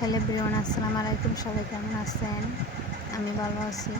Hello everyone, আসসালামু আলাইকুম। সবাই কেমন আছেন? আমি ভালো আছি।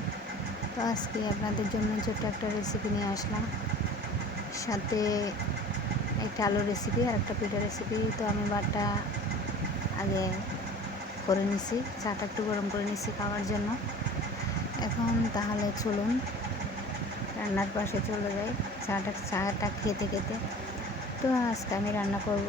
তো আজকে আপনাদের জন্য ছোট্ট একটা রেসিপি নিয়ে আসলাম, সাথে একটা আলুর রেসিপি আর একটা পিঠা রেসিপি। তো আমি ভাতটা আগে করে নিছি, চাটা একটু গরম করে নিছি খাওয়ার জন্য। এখন তাহলে চলুন রান্নার পাশে চলে যাই, চাটা খেতে খেতে। তো আজকে আমি রান্না করব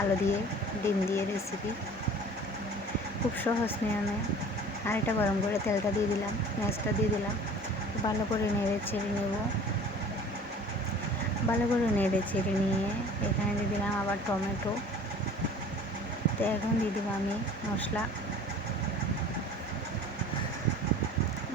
আলু দিয়ে ডিম দিয়ে রেসিপি, খুব সহজ নিয়মে। আর এটা গরম করে তেলটা দিয়ে দিলাম, পেঁয়াজটা দিয়ে দিলাম, ভালো করে নেড়ে ছেড়ে নেব। ভালো করে নেড়ে ছেড়ে নিয়ে এখানে দিয়ে দিলাম আবার টমেটো। তো এখন দিয়ে দেবো আমি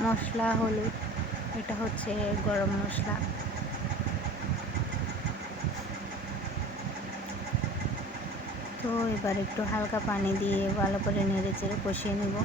মশলা হলুদ, এটা হচ্ছে গরম মশলা। তো এবার একটু হালকা পানি দিয়ে ভালো করে নেড়ে চেড়ে কষিয়ে নেব।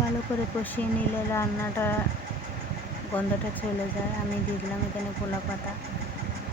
ভালো করে কষিয়ে নিলে রান্নাটা গন্ধটা চলে যায়। আমি দিয়ে দিলাম এখানে কলা পাতা।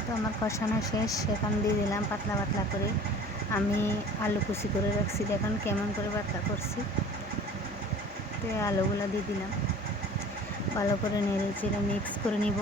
তো আমার কষানো শেষ, এখন দিয়ে দিলাম পাতলা পাতলা করে আমি আলু কুচি করে রাখছি, দেখুন কেমন করে পাতলা করছি। তো আলুগুলো দিয়ে দিলাম, ভালো করে নেড়ে চেড়ে মিক্স করে নিব,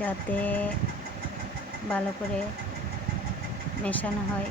যাতে ভালো করে মেশানো হয়,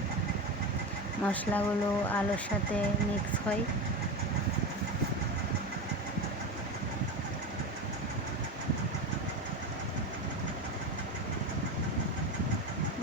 মশলাগুলো আলুর সাথে মিক্স হয়।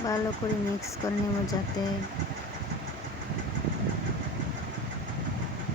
ভালো করে মিক্স করে নেব যাতে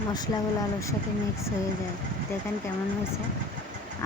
মশলাগুলো আলুর সাথে মিক্স হয়ে যায়। দেখেন কেমন হয়েছে।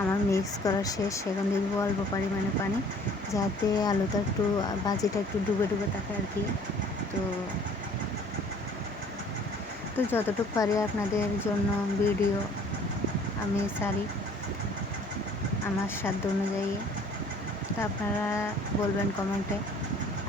আমার মিক্স করা শেষ, এখন দিয়ে দেবো অল্প পরিমাণে পানি, যাতে আলুটা একটু ভাজিটা একটু ডুবে ডুবে থাকে আর কি। তো যতটুকু পারি আপনাদের জন্য ভিডিও আমি সারি আমার সাধ্য অনুযায়ী। তো আপনারা বলবেন কমেন্টে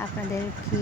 আপনাদের কী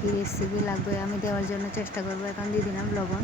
কী রেসিপি লাগবে, আমি দেওয়ার জন্য চেষ্টা করব। এখন দিয়ে দিলাম লবণ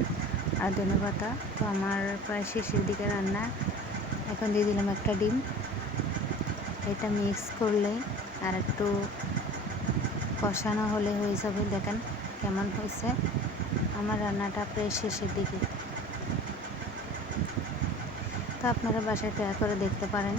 আর ধনেপাতা। তো আমার প্রায় শেষের দিকে রান্না। এখন দিয়ে দিলাম একটা ডিম। এটা মিক্স করলে আর একটু কষানো হলে হয়ে যাবে। দেখেন কেমন হয়েছে আমার রান্নাটা প্রায় শেষের দিকে। তো আপনারা বাসায় ট্রাই করে দেখতে পারেন,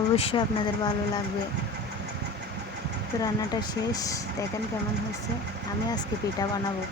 অবশ্যই আপনাদের ভালো লাগবে। তো রান্নাটা শেষ, দেখেন কেমন হয়েছে। আমি আজকে পিঠা বানাবো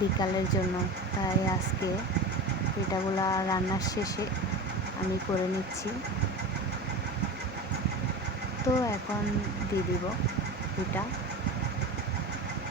বিকালের জন্য, তাই আজকে পিঠাগুলো রান্নার শেষে আমি করে নিচ্ছি। তো এখন দিয়ে দিব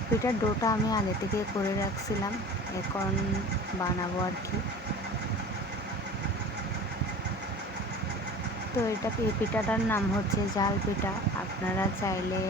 পিঠার ডোটা আমি আগে থেকে করে রাখছিলাম, এখন বানাবো আর কি। তো এই পিঠাটার নাম হচ্ছে জাল পিঠা, আপনারা চাইলে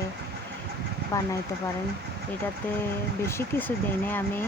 বানাইতে পারেন। এটাতে বেশি কিছু দেই নাই, আমি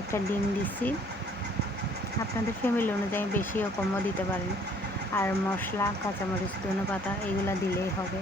একটা ডিম দিছি, আপনাদের ফ্যামিলি অনুযায়ী বেশিও কমও দিতে পারেন। আর মশলা, কাঁচামরিচ, ধনেপাতা এগুলো দিলেই হবে।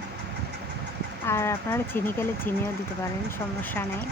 আর আপনারা চিনি খেলে চিনিও দিতে পারেন, সমস্যা নেই।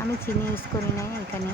আমি চিনি ইউজ করি নাই এখানে।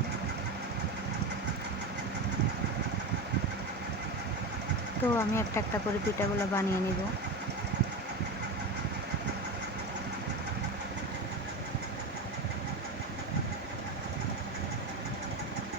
তো আমি একটা একটা করে পিঠাগুলো বানিয়ে নিব।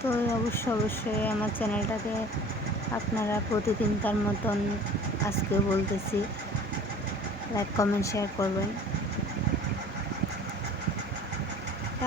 তো অবশ্যই আমার চ্যানেলটাকে আপনারা প্রতিদিনকার মতন আজকেও বলতেছি লাইক কমেন্ট শেয়ার করবেন।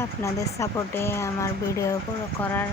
আপনাদের সাপোর্টে আমার ভিডিও করার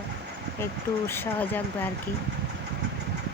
একটু উৎসাহ জাগবে আর কি।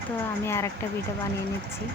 তো আমি আর একটা পিঠা বানিয়ে নিচ্ছি।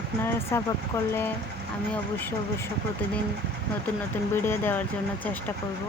আপনারা সাপোর্ট করলে আমি অবশ্যই প্রতিদিন নতুন নতুন ভিডিও দেওয়ার জন্য চেষ্টা করব।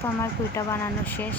তো আমার পিঠা বানানো শেষ,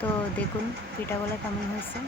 তো দেখুন পিঠাগুলো কেমন হয়েছে।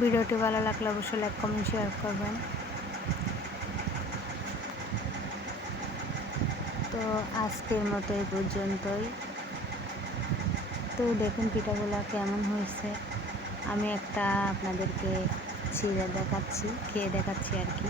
ভিডিওটি ভালো লাগলে অবশ্যই লাইক কমেন্ট শেয়ার করবেন। তো আজকের মতো এই পর্যন্তই। তো দেখুন পিঠাগুলো কেমন হয়েছে, আমি একটা আপনাদেরকে ছিঁড়ে দেখাচ্ছি, খেয়ে দেখাচ্ছি আর কি।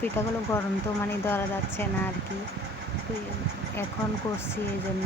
পিঠাগুলো গরম তো মানে ধরা যাচ্ছে না আর কি, তো এখন করছি এই জন্য।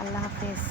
আল্লাহ হাফেজ।